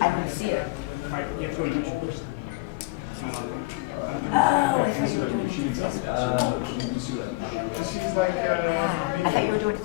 I didn't see it. You have to go to YouTube first. Oh, I thought you were doing this. She's like, I thought you were doing.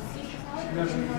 she doesn't,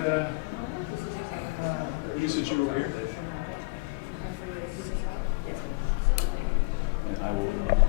you said you were here.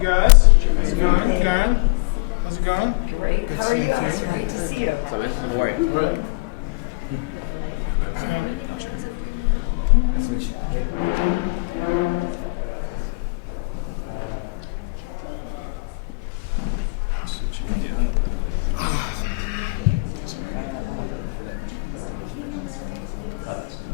Guys, how's it going? Karyn, how's it going? Great. How are you guys? Great to see you. Don't worry. Right.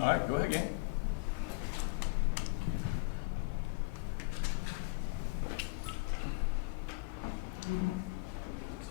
All right, go ahead, gang.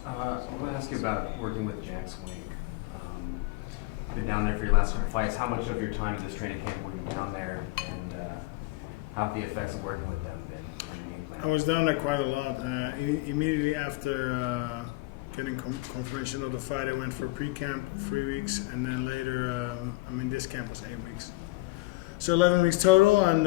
I want to ask you about working with Jack Swing. Been down there for your last couple fights. How much of your time in this training camp were you down there, and how have the effects of working with them been on your game plan? I was down there quite a lot. Immediately after getting confirmation of the fight, I went for pre-camp 3 weeks, and then later, this camp was 8 weeks. So 11 weeks total, and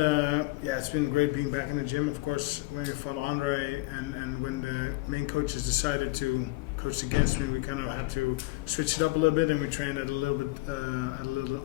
yeah, it's been great being back in the gym. Of course, when you fought Andrei, and when the main coaches decided to coach against me, we kind of had to switch it up a little bit, and we trained at a little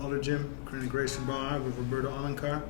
other gym, Gracie Bar with Roberto Alencar,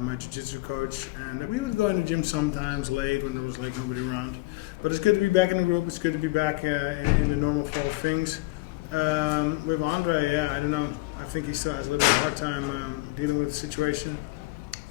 my jiu-jitsu coach, and we would go in the gym sometimes late when there was like nobody around. But it's good to be back in the group. It's good to be back in the normal flow of things. With Andrei, yeah, I don't know. I think he still has a little bit of a hard time dealing with the situation.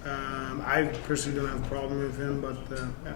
I personally don't have a problem with him, but yeah.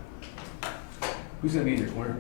Who's going to be in your corner?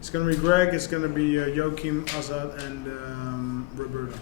It's going to be Greg, it's going to be Joachim, Azad, and Roberto.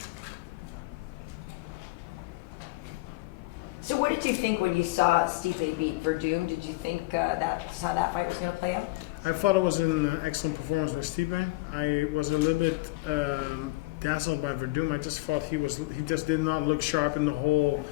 So what did you think when you saw Stipe beat Werdum? Did you think that's how that fight was going to play out? I thought it was an excellent performance by Stipe. I was a little bit dazzled by Werdum. I just thought he just did not look sharp in the whole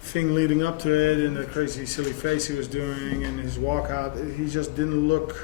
thing leading up to it, and the crazy silly face he was doing, and his walkout. He just didn't look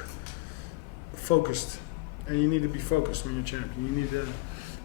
focused. And you need to be focused when you're champion. You need to,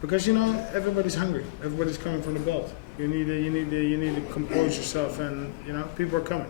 because everybody's hungry. Everybody's coming from the belt. You need to compose yourself, and people are coming.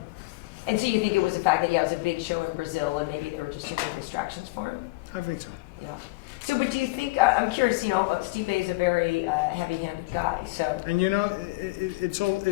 And so you think it was the fact that it was a big show in Brazil, and maybe there were just too many distractions for him? I think so. Yeah. So, but do you think? I'm curious. Stipe is a very heavy-handed guy. So. And it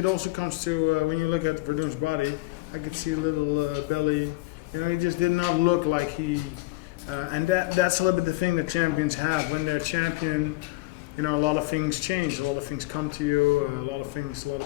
also comes to when you look at Verdum's body. I could see a little belly. He just did not look like he. And that's a little bit the thing that champions have when they're champion. A lot of things change. A lot of things come to you. A lot of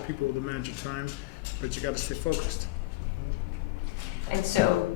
people demand your time, but you got to stay focused. And so,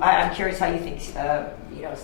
I'm curious how you think. It's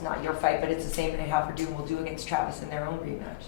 not your fight, but it's the same thing how Werdum will do against Travis in their own rematch.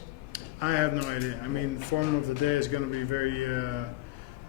I have no idea. Form of the day is going to be a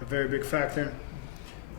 very big factor.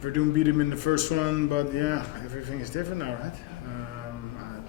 Werdum beat him in the first one, but yeah, everything is different now, right?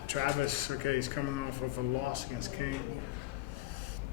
Travis, okay, he's coming off of a loss against Kane.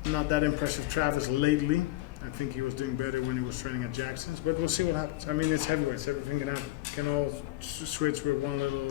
Not that impressive Travis lately. I think he was doing better when he was training at Jackson's, but we'll see what happens. It's heavyweights. Everything can happen. Can all switch with one little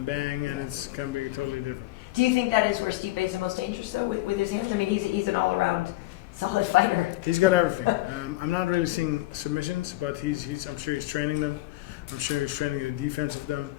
bang, and it's can be totally different. Do you think that is where Stipe is the most dangerous, though, with his hands? He's an all-around solid fighter. He's got everything. I'm not really seeing submissions, but I'm sure he's training them. I'm sure he's training the defense of them.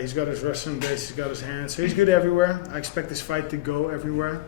He's got his wrestling base, he's got his hands, so he's good everywhere. I expect this fight to go everywhere.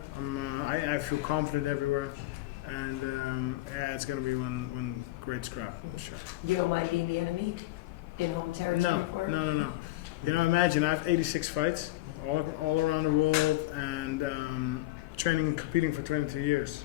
I feel confident everywhere, and yeah, it's gonna be one great scrap for sure. You don't mind being the enemy in home territory No. You know, imagine I have 86 fights all around the world, and training and competing for 22 years.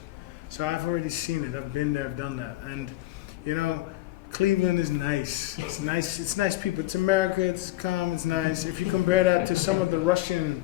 So I've already seen it. I've been there, I've done that, and you know. Cleveland is nice. It's nice. It's nice people. It's America. It's calm. It's nice. If you compare that to some of the Russian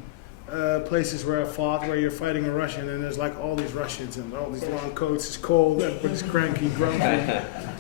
places where I fought, where you're fighting a Russian and there's like all these Russians and all these long coats, it's cold, everybody's cranky, grumpy.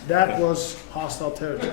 That was hostile territory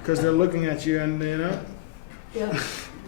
because they're looking at you and you know. Yeah.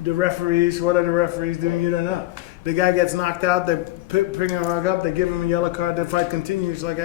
The referees, what are the referees doing? You don't know. The guy gets knocked out, they bring him up, they give him a yellow card, the fight continues, like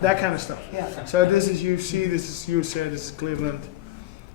that kind of stuff. Yeah. So this is UFC, this is USA, this is Cleveland.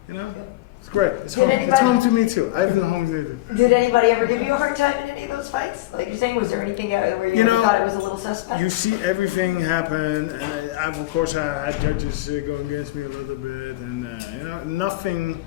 You know, Yeah. it's great. It's Did home. It's home to me too. I've been home to it. Did anybody ever give you a hard time in any of those fights? Like you're saying, was there anything where you, You know, thought it was a little suspect? You see everything happen, and I've of course had judges go against me a little bit, and you know, nothing.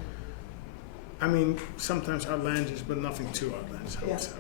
I mean, sometimes outlandish, but nothing too outlandish. I would say.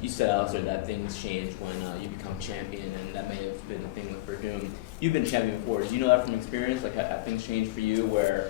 You said, Alistair, that things change when you become champion, and that may have been the thing with Werdum. You've been champion before. Do you know that from experience? Like, have things changed for you where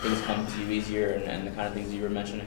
things come to you easier and the kind of things you were mentioning?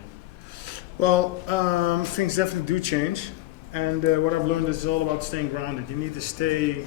Well, things definitely do change. And what I've learned is it's all about staying grounded. You need to stay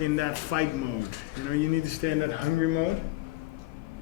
in that fight mode. You know, you need to stay in that hungry mode.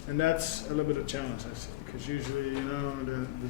And that's a little bit of a challenge, I see. Because usually, you know,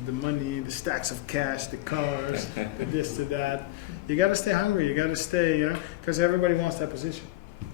the money, the stacks of cash, the cars, the this, to that. You got to stay hungry. You got to stay, you know, because everybody wants that position.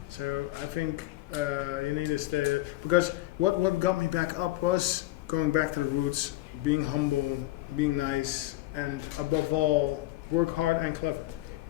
So I think you need to stay. Because what got me back up was going back to the roots, being humble, being nice, and above all, work hard and clever.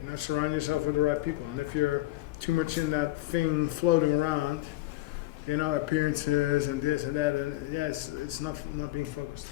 You know, surround yourself with the right people. And if you're too much in that thing floating around, you know, appearances and this and that, and yeah, it's not being focused.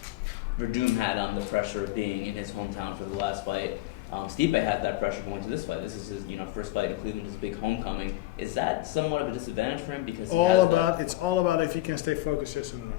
Werdum had the pressure of being in his hometown for the last fight. Stipe had that pressure going to this fight. This is his, first fight in Cleveland, his big homecoming. Is that somewhat of a disadvantage for him because It's all about if he can stay focused, yes or no.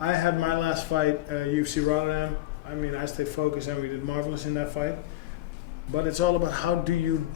I had my last fight, UFC Rotterdam. I mean, I stayed focused and we did marvelous in that fight. But it's all about how do you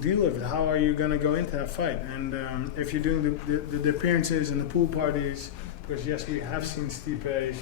deal with it? How are you going to go into that fight? And if you're doing the appearances and the pool parties, because yes, we have seen Stipe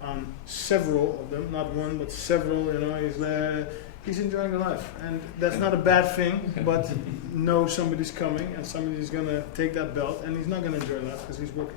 on several of them, not one, but several. You know, he's enjoying the life, and that's not a bad thing. But know somebody's coming, and somebody's going to take that belt, and he's not going to enjoy life because he's working.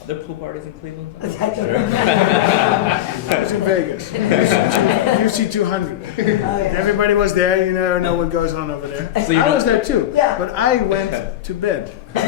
Are there pool parties in Cleveland? I was in Vegas. UFC 200. Oh, yeah. Everybody was there. You never know what goes on over there. So you I don't- was there too. Yeah. But I went to bed. Do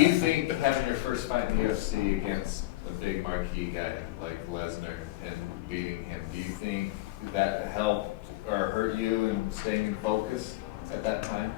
you think having your first fight in the UFC against a big marquee guy like Lesnar and beating him, do you think that helped or hurt you in staying in focus at that time?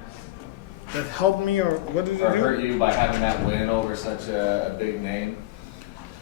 That helped me, or what did Or it do? hurt you by having that win over such a big name?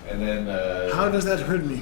And then How does that hurt me?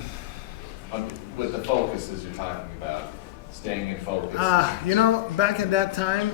with the focuses you're talking about, staying in focus. You know, back at that time,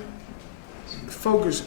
focus.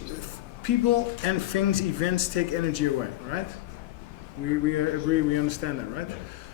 People and things, events take energy away, right? We agree, we understand that, right?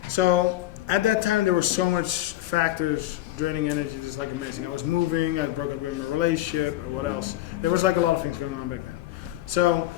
So at that time, there were so much factors draining energy, just like amazing. I was moving, I broke up with my relationship, or what else? There was like a lot of things going on back then. So,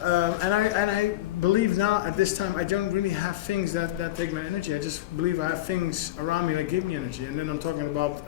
and I believe now at this time, I don't really have things that take my energy. I just believe I have things around me that give me energy. And then I'm talking about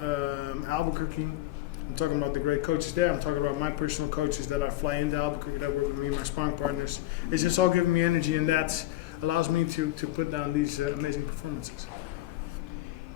Albuquerque. I'm talking about the great coaches there. I'm talking about my personal coaches that I fly into Albuquerque that work with me, my sparring partners. It's just all giving me energy, and that allows me to put down these amazing performances.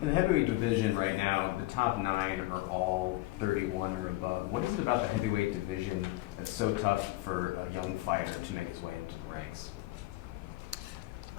In the heavyweight division right now, the top 9 are all 31 or above. What is it about the heavyweight division that's so tough for a young fighter to make his way into the ranks?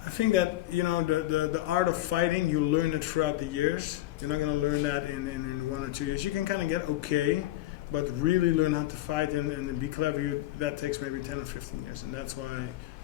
I think that, you know, the art of fighting, you learn it throughout the years. You're not going to learn that in 1 or 2 years. You can kind of get okay, but really learn how to fight and be clever, that takes maybe 10 or 15 years. And that's why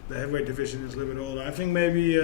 the heavyweight division is a little bit older. I think maybe,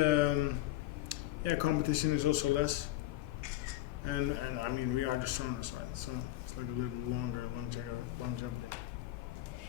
competition is also less. And I mean, we are the strongest, right? So it's like a little longer longevity.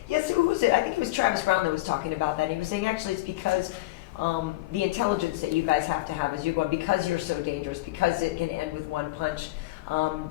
Yes, who was it? I think it was Travis Brown that was talking about that. He was saying actually it's because the intelligence that you guys have to have as you go on, because you're so dangerous, because it can end with one punch,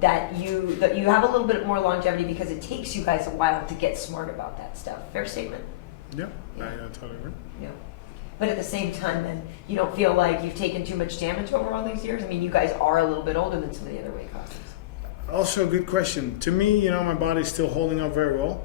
that you have a little bit more longevity because it takes you guys a while to get smart about that stuff. Fair statement. Yeah, Yeah. I totally agree. Yeah. But at the same time, then, you don't feel like you've taken too much damage over all these years? I mean, you guys are a little bit older than some of the other weight classes. Also, a good question. To me, my body's still holding up very well.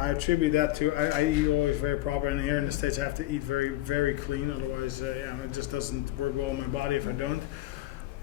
I attribute that to I eat always very proper, and here in the States I have to eat very, very clean. Otherwise, it just doesn't work well in my body if I don't.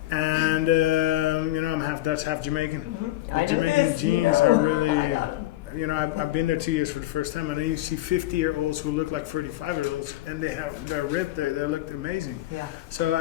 And I'm half Dutch, half Jamaican. Mm-hmm. I know Jamaican this, genes are really. I got 'em. I've been there 2 years for the first time, and then you see 50-year-olds who look like 35-year-olds, and they're ripped. They look amazing. Yeah. So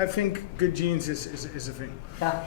I think good genes is a thing. Yeah.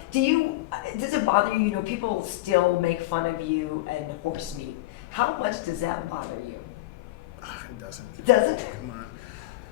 Does it bother you? People still make fun of you and horse meat. How much does that bother you? It doesn't. Does it? Come on.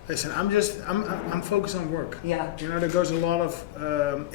Listen, I'm focused on work. Yeah. There goes a lot of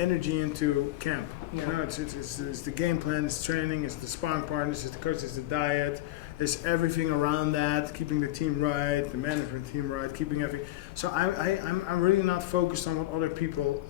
energy into camp. Yeah. It's the game plan, it's training, it's the sparring partners, it's the coach, it's the diet, it's everything around that, keeping the team right, the management team right, keeping everything. So I'm really not focused on what other people,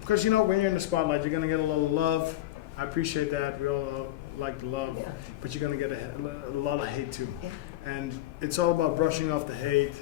because when you're in the spotlight, you're gonna get a lot of love. I appreciate that. We all like the love, Yeah. but you're gonna get a lot of hate too. Yeah. And it's all about brushing off the hate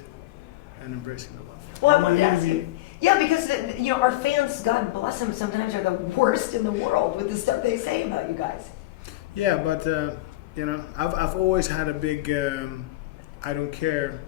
and embracing the love. Well, I wanted to ask you. Yeah, because our fans, God bless them, sometimes are the worst in the world with the stuff they say about you guys. Yeah, but I've always had a big I don't care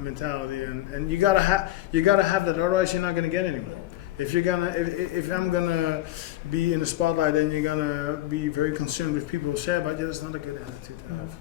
mentality, and you gotta have that. Otherwise, you're not gonna get anywhere. If I'm gonna be in the spotlight, then you're gonna be very concerned with people who say about you. That's not a good attitude to have.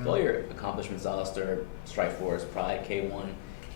With all your accomplishments, Alistair, Strikeforce, Pride, K1,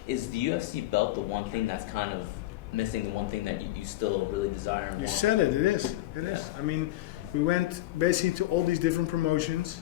is the UFC belt the one thing that's kind of missing, the one thing that you still really desire and You want? said it. It is. It Yeah. is. I mean, we went basically to all these different promotions,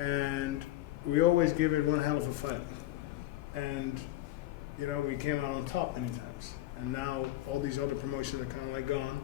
and we always give it one hell of a fight. And we came out on top many times. And now all these other promotions are kind of like gone,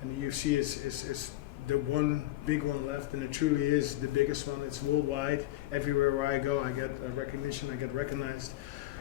and the UFC is the one big one left, and it truly is the biggest one. It's worldwide. Everywhere where I go, I get recognition. I get recognized.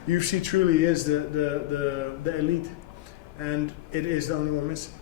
UFC truly is the elite, and it is the only one missing.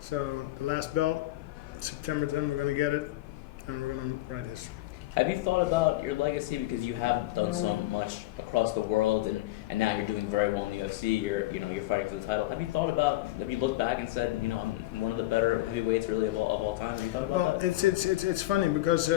So the last belt, September 10th, we're gonna get it, and we're gonna write history. Have you thought about your legacy, because you have done so much across the world, and now you're doing very well in the UFC. You're fighting for the title. Have you looked back and said, I'm one of the better heavyweights really of all time? Have you thought about that? It's funny because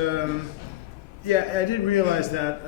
I did realize that,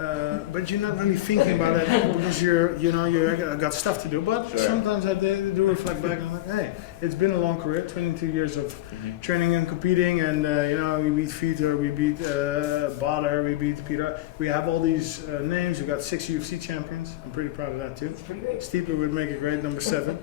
but you're not really thinking about it because you got stuff to do. But Sure. sometimes I do reflect back and I'm like, hey, it's been a long career, 22 years of training and competing, and we beat Fedor, we beat Bader, we beat Peter. We have all these names. We got 6 UFC champions. I'm pretty proud of that too. It's pretty great. Stipe would make a great number 7.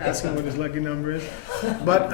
Ask him what his lucky number is. But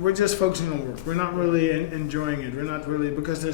we're just focusing on work. We're not really enjoying it. We're not really, because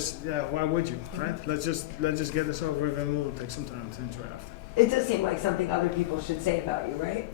why would you, right? Let's just get this over with, and we'll take some time to enjoy after. It does seem like something other people should say about you, right?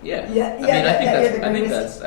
Yeah. Yeah, I think that's.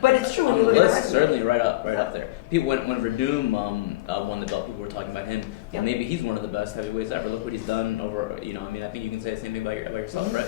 But it's true when on you the look at the list, resume. certainly right up there. People, when Werdum won the belt, people were talking about him. Yeah. Well, maybe he's one of the best heavyweights ever. Look what he's done over. I think you can say the same thing about yourself, right?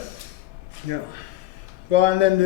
Yeah. Well, and then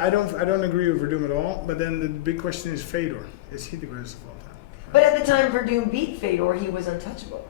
I don't agree with Werdum at all. But then the big question is Fedor. Is he the greatest of all time? But at the time Werdum beat Fedor, he was untouchable.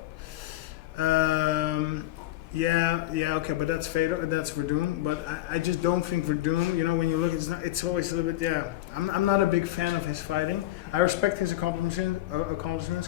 Okay, but that's Fedor, that's Werdum. But I just don't think Werdum, when you look, it's always a little bit, I'm not a big fan of his fighting. I respect his accomplishments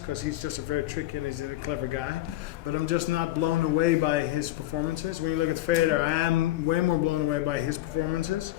because he's just a very tricky and he's a clever guy. But I'm just not blown away by his performances. When you look at Fedor, I am way more blown away by his performances.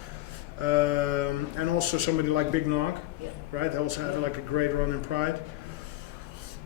And also somebody like Big Nog, right? They also had like a great run in Pride.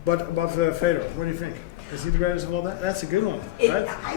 But Fedor, what do you think? Is he the greatest of all that? That's a good one, right? I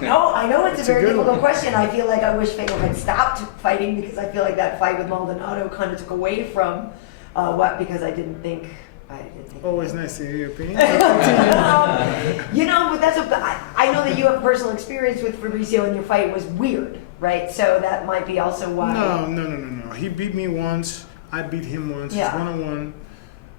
know it's a very good difficult one. question. I feel like I wish Fedor had stopped fighting, because I feel like that fight with Maldonado kind of took away from because I didn't think. Always nice to hear your opinion. But that's I know that you have personal experience with Fabricio, and your fight was weird, right? So that might be also why. No. He beat me once. I beat him once. Yeah. It's 1-on-1.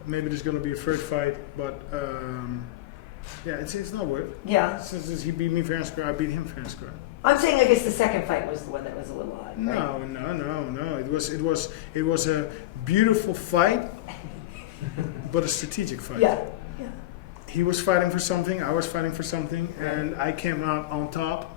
Maybe there's going to be a third fight, but Yeah, it's not weird. Yeah. Since he beat me fair and square, I beat him fair and square. I'm saying I guess the second fight was the one that was a little odd, right? No. It was a beautiful fight, but a strategic fight. Yeah. He was fighting for something, I was fighting for something, and I came out on top.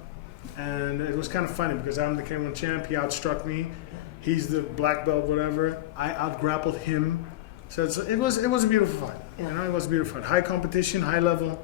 And it was kind of funny because I'm the K1 champ. He outstruck me. He's the black belt, whatever. I outgrappled him. So it was a beautiful fight. Yeah. You know, it was a beautiful fight. High competition, high level.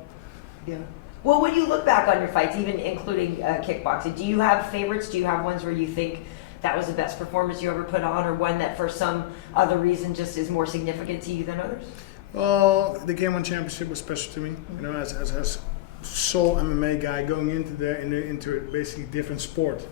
Yeah. Well, when you look back on your fights, even including kickboxing, do you have favorites? Do you have ones where you think that was the best performance you ever put on, or one that for some other reason just is more significant to you than others? Well, the K1 championship was special to me. You know, as sole MMA guy going into a basically different sport.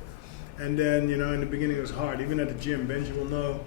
And then, you know, in the beginning it was hard. Even at the gym, Benji will know,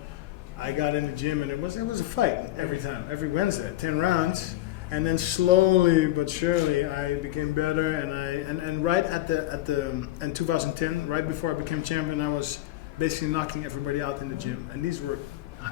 I got in the gym and it was a fight every time, every Wednesday, 10 rounds. And then slowly but surely I became better, and right in 2010, right before I became champion, I was basically knocking everybody out in the gym. And these were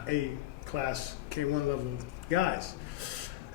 A-class K1 level guys.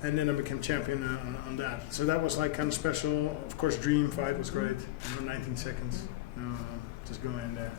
And then I became champion on that. So that was like kind of special. Of course, Dream fight was great. You know, 19 seconds. Just going in there.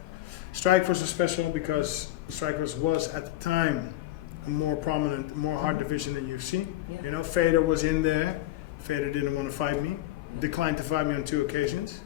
Strikeforce was special because Strikeforce was at the time a more prominent, more hard division than UFC. Yeah. You know, Fedor was in there. Fedor didn't want to fight me. Declined to fight me on 2 occasions.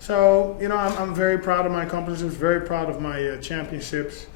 So, you know, I'm very proud of my accomplishments, very proud of my championships.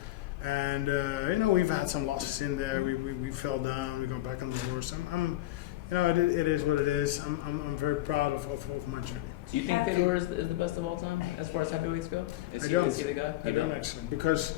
And, you know, we've had some losses in there. We fell down, we go back on the horse. You know, it is what it is. I'm very proud of my journey. Do you think Fedor is the best of all time as far as heavyweights go? Is he the guy? I don't actually, because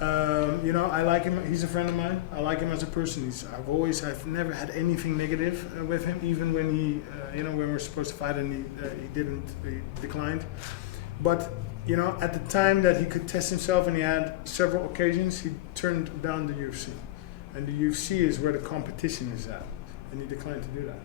you know, I like him. He's a friend of mine. I like him as a person. I've never had anything negative with him, even when he, you know, when we were supposed to fight and he declined. But you know, at the time that he could test himself, and he had several occasions, he turned down the UFC, and the UFC is where the competition is at, and he declined to do that.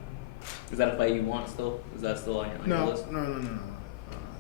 Is that a fight you want still? Is that still on your list? No,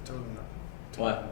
totally not. Why?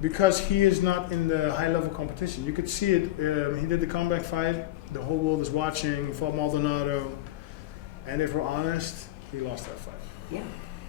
Because he is not in the high-level competition. You could see it. He did the comeback fight. The whole world is watching. He fought Maldonado. And if we're honest, he lost that fight. Yeah.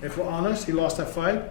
If we're honest, he lost that fight.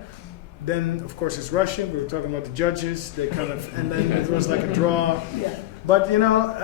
Then, of course, it's Russia. We were talking about the judges. They kind of, and then it was like a draw. Yeah. But, you know,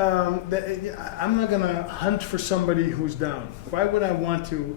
I'm not going to hunt for somebody who's down. Why would I want to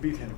beat him?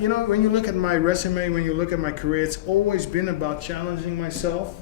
You know, when you look at my resume, when you look at my career, it's always been about challenging myself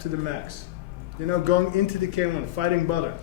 to the max. You know, going into the K1, fighting Butter,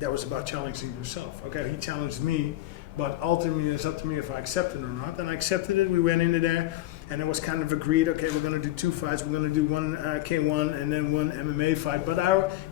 that was about challenging yourself. Okay, he challenged me, but ultimately it's up to me if I accept it or not. And I accepted it. We went into there, and it was kind of agreed, okay, we're going to do 2 fights. We're going to do 1 K1 and then 1 MMA fight. But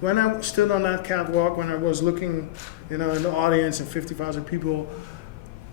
when I stood on that catwalk, when I was looking, you know, in the audience and 50,000 people,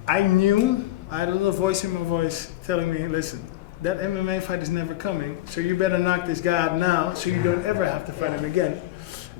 I knew, I had a little voice in my voice telling me, listen, that MMA fight is never coming, so you better knock this guy out now so you don't ever have to fight him again.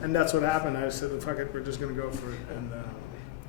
And that's what happened. I said, fuck it, we're just going to go for it. And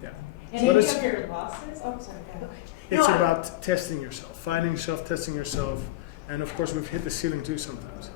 yeah. Any of your losses? Oh, sorry, go ahead. It's about testing yourself, finding yourself, testing yourself. And of course, we've hit the ceiling too sometimes.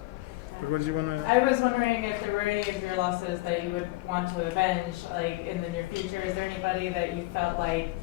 But what did you want to... I was wondering if there were any of your losses that you would want to avenge, like in the near future. Is there anybody that you felt like,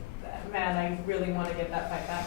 man, I really want to get that fight back?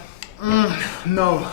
No.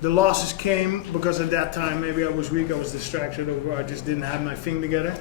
The losses came because at that time maybe I was weak, I was distracted, or I just didn't have my thing together.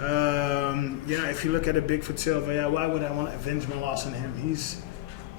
You know, if you look at a Bigfoot Silva, yeah, why would I want to avenge my loss on him? He's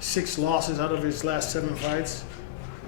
6 losses out of his last 7 fights,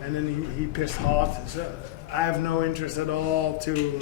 and then he pissed hot. So I have no interest at all to.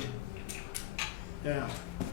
Yeah,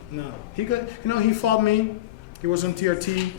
no. He fought me. He was on TRT.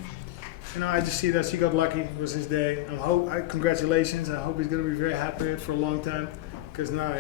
You know, I just see that he got lucky. It was his day. Congratulations. I hope he's going to be very happy for a long time. Because now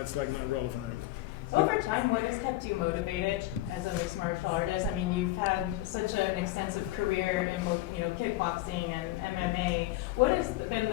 it's like not relevant anymore. Over time, what has kept you motivated as a mixed martial artist? I mean, you've had such an extensive career in both, you know, kickboxing and MMA. What has been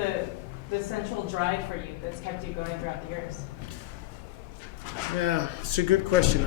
the central drive for you that's kept you going throughout the years? Yeah, it's a good question.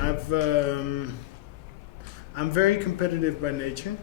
I'm very competitive by nature.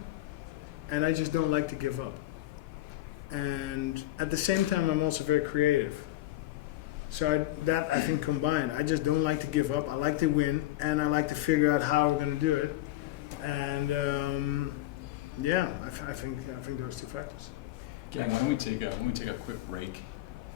And I just don't like to give up. And at the same time, I'm also very creative. So I think combined. I just don't like to give up. I like to win, and I like to figure out how we're going to do it. And Yeah, I think those two factors. Gang, why don't we take a quick break?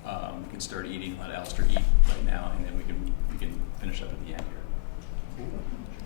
We can start eating. Let Alistair eat right now, and then we can finish up at the end here.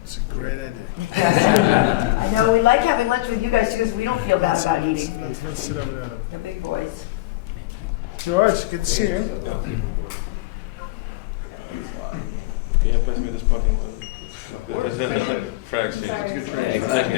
It's a great idea. Yes. I know, we like having lunch with you guys too, because we don't feel bad about eating. Let's sit over there. The big boys. George, good to see you. Yeah, pass me the spotting one. Fraction. Sorry. Yeah, exactly.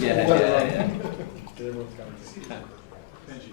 yeah. Benji.